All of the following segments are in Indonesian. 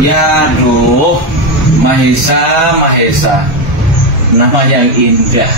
Ya aduh, Mahesa, Mahesa, nama yang indah.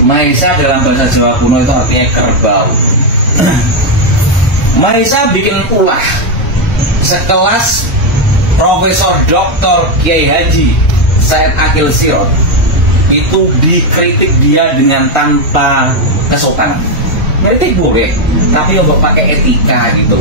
Mahesa dalam bahasa Jawa kuno itu artinya kerbau. Mahesa bikin ulah sekelas Profesor Dr. Kiai Haji Said Akil Sirot itu dikritik dia dengan tanpa kesopanan. Kritik boleh, tapi nggak pakai etika gitu,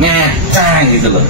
ngaca gitu loh.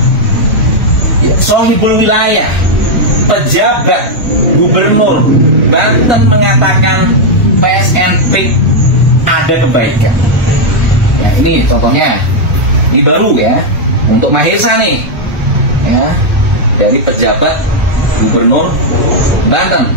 Sohibul wilayah, pejabat gubernur Banten mengatakan PSN ada kebaikan. Ya ini contohnya, ini baru ya untuk Mahesa nih, ya dari pejabat gubernur Banten,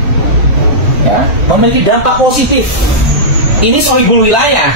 ya memiliki dampak positif. Ini sohibul wilayah,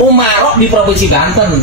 umarok di provinsi Banten.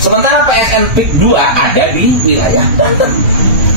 Sementara PSN PIK 2 ada di wilayah Banten.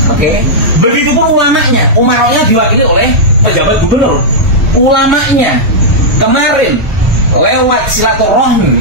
Oke. Begitupun ulamanya, umaroknya diwakili oleh pejabat gubernur. Ulamanya kemarin lewat silaturahim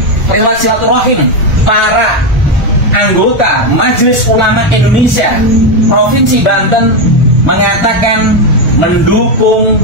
para anggota Majelis Ulama Indonesia Provinsi Banten mengatakan mendukung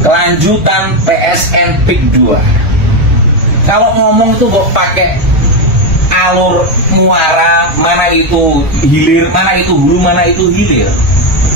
kelanjutan PSN PIK 2. Kalau ngomong tuh kok pakai alur muara, mana itu hilir, mana itu hulu, mana itu hilir.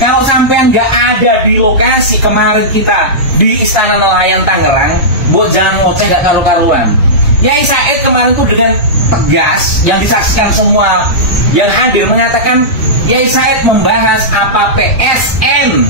Kalau sampean nggak ada di lokasi kemarin kita di Istana Nelayan Tangerang, buat jangan ngoceh nggak karu-karuan. Yai Said kemarin itu dengan tegas yang disaksikan semua yang hadir mengatakan Yai Said membahas apa PSN.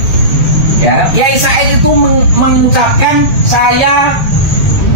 Ya, Yai Said itu mengucapkan saya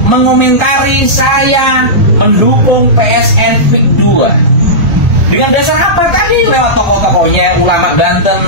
mengomentari, saya mendukung PSN PIK 2. Dengan dasar apa? Tadi lewat tokoh-tokohnya ulama Banten,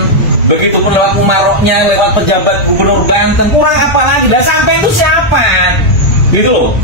begitupun lewat umaroknya, lewat pejabat gubernur Banten. Kurang apa lagi? Dan sampai itu siapa? Gitu loh.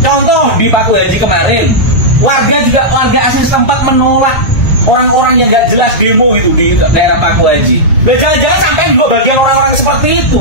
Contoh di Paku Haji kemarin, warga asli setempat menolak orang-orang yang gak jelas demo itu di daerah Paku Haji. Dan jangan-jangan sampai juga bagian orang-orang seperti itu.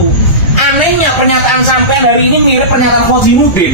Anehnya pernyataan sampean hari ini mirip pernyataan Khozimuddin,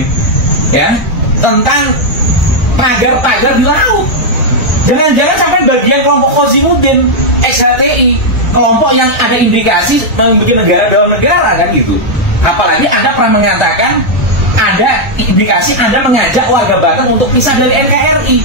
ya, tentang pagar-pagar di laut. Jangan-jangan sampai bagian kelompok Khozimuddin, XHTI, kelompok yang ada indikasi membuat negara dalam negara kan gitu. Apalagi Anda pernah mengatakan ada indikasi Anda mengajak warga Banten untuk pisah dari NKRI.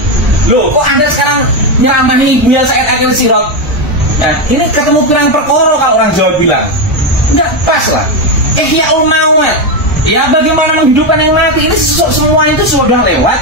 Loh, kok Anda sekarang nyeramahi Buya Said Akil Sirot? Nah, ini ketemu pirang perkoro kalau orang Jawa bilang. Nggak pas lah. Ihyaul Mauat, ya bagaimana menghidupkan yang mati, ini semua itu sudah lewat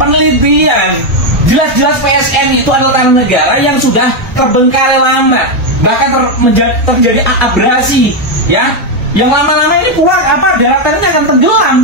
penelitian. Jelas-jelas PSN itu adalah tanah negara yang sudah terbengkalai lama, bahkan terjadi abrasi, ya, yang lama-lama ini pulang daratannya akan tenggelam,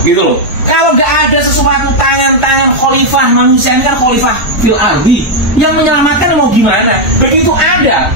gitu loh. Kalau nggak ada sesuatu tangan-tangan khalifah manusia, ini kan khalifah fil ardi, yang menyelamatkan mau gimana? Begitu ada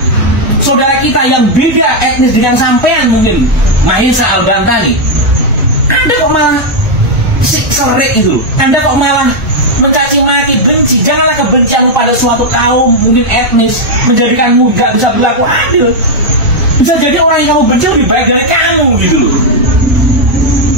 saudara kita yang beda etnis dengan sampean, mungkin Mahesa Al-Bantani, Anda kok malah serik itu, Anda kok malah mencaci maki, benci. Janganlah kebencian pada suatu kaum, mungkin etnis, menjadikanmu gak bisa berlaku adil. Bisa jadi orang yang kamu benci lebih baik dari kamu, gitu loh.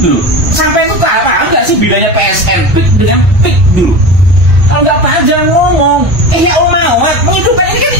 Tuh. Sampai itu apa enggak sih bedanya PSN PIK dengan PIK dulu? Kalau nggak paham jangan ngomong. Ya Mauat, menghidupkan ini kan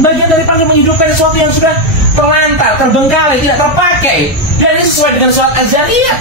bagian dari menghidupkan sesuatu yang sudah terlantar, terbengkalai, tidak terpakai. Dan ini sesuai dengan surat Az-Zariyat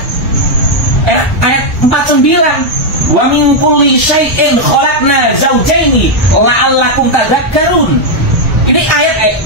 ayat 49. Wa min kulli syai'in khalaqna zawjaini la'allakum tadhakkarun. Ini ayat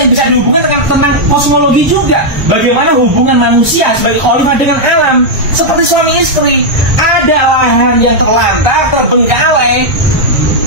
yang bisa dihubungkan tentang kosmologi juga. Bagaimana hubungan manusia sebagai khalifah dengan alam, seperti suami istri. Ada lahan yang terlantar, terbengkalai.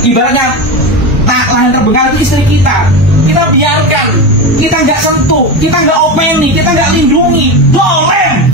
Ibaratnya lahan terbengkalai itu istri kita. Kita biarkan, kita nggak sentuh, kita nggak openi, kita nggak lindungi, dolem.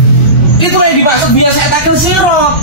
Itu yang dimaksud Buya Said Akil Sirot.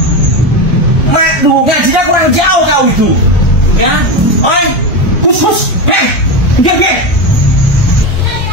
Waduh, ngajinya kurang jauh kau itu, ya. Oi, kus, gege.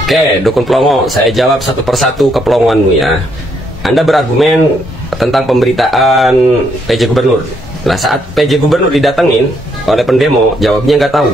Oke, Dukun Pelongo, saya jawab satu persatu kepelongoanmu ya. Anda berargumen tentang pemberitaan PJ Gubernur. Nah, saat PJ Gubernur didatengin oleh pendemo, jawabnya nggak tahu.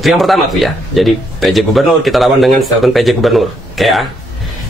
Itu yang pertama tuh ya. Jadi PJ Gubernur kita lawan dengan statement PJ Gubernur. Oke ya.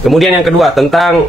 Kemudian yang kedua tentang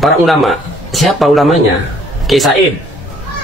para ulama. Siapa ulamanya? Kiai Said,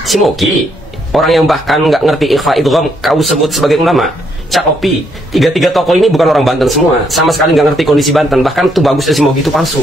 si Moki, orang yang bahkan nggak ngerti ikhfa idgham kau sebut sebagai ulama. Cak Opi. Tiga tokoh ini bukan orang Banten semua, sama sekali nggak ngerti kondisi Banten. Bahkan tuh bagus Simogi itu palsu.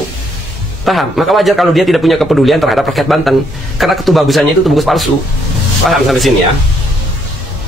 Paham? Maka wajar kalau dia tidak punya kepedulian terhadap rakyat Banten, karena ketubagusannya itu tuh bagus palsu. Paham sampai sini ya?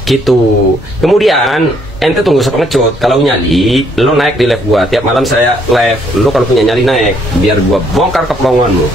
Gitu. Kemudian ente tunggu usah pengecut. Kalau nyali, lo naik di live gua. Tiap malam saya live. Lo kalau punya nyali naik, biar gua bongkar keplongonmu.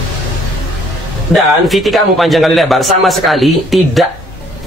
Dan VT kamu panjang kali lebar sama sekali tidak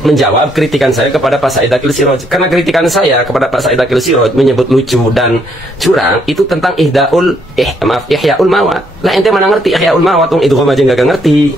menjawab kritikan saya kepada Pak Said Akil Siroj. Karena kritikan saya kepada Pak Said Akil Siroj menyebut lucu dan curang itu tentang Ihyaul Mawat. Lah ente mana ngerti Ihyaul Mawat? Itu aja nggak ngerti.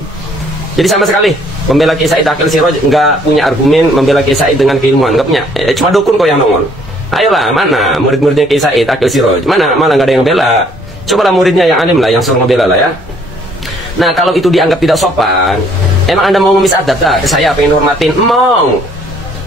Jadi sama sekali membela Kiai Said Akil Siroj nggak punya argumen membela Kiai Said dengan keilmuan, nggak punya. Cuma dukun kok yang nongol. Ayolah, mana murid-muridnya Kiai Said Akil Siroj? Mana malah nggak ada yang bela. Cobalah muridnya yang alim lah, yang suruh ngebela lah ya. Nah kalau itu dianggap tidak sopan, emang anda mau ngemis adab dah? Saya pengen hormatin, mau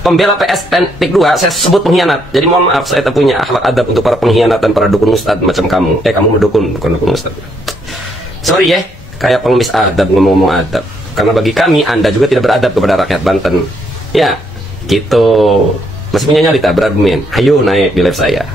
pembela PS Tik 2 saya sebut pengkhianat. Jadi mohon maaf, saya tak punya akhlak adab untuk para pengkhianat dan para dukun ustad macam kamu. Kamu mendukun, bukan dukun ustad. Sorry ya, kayak pengemis adab ngomong-ngomong adab. Karena bagi kami, anda juga tidak beradab kepada rakyat Banten. Ya, gitu. Masih punya nyali tak berargumen? Ayo naik di live saya.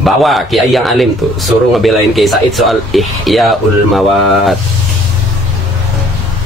Bawa kiai yang alim tuh, suruh ngebelain Kiai Said soal Ihyaul Mawat.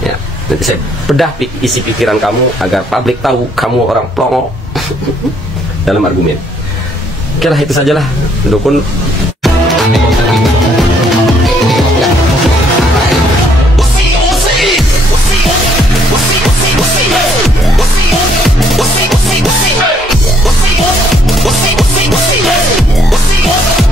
Ya, nanti saya bedah isi pikiran kamu agar publik tahu kamu orang plongo dalam argumen. Oke lah, itu sajalah. Dukun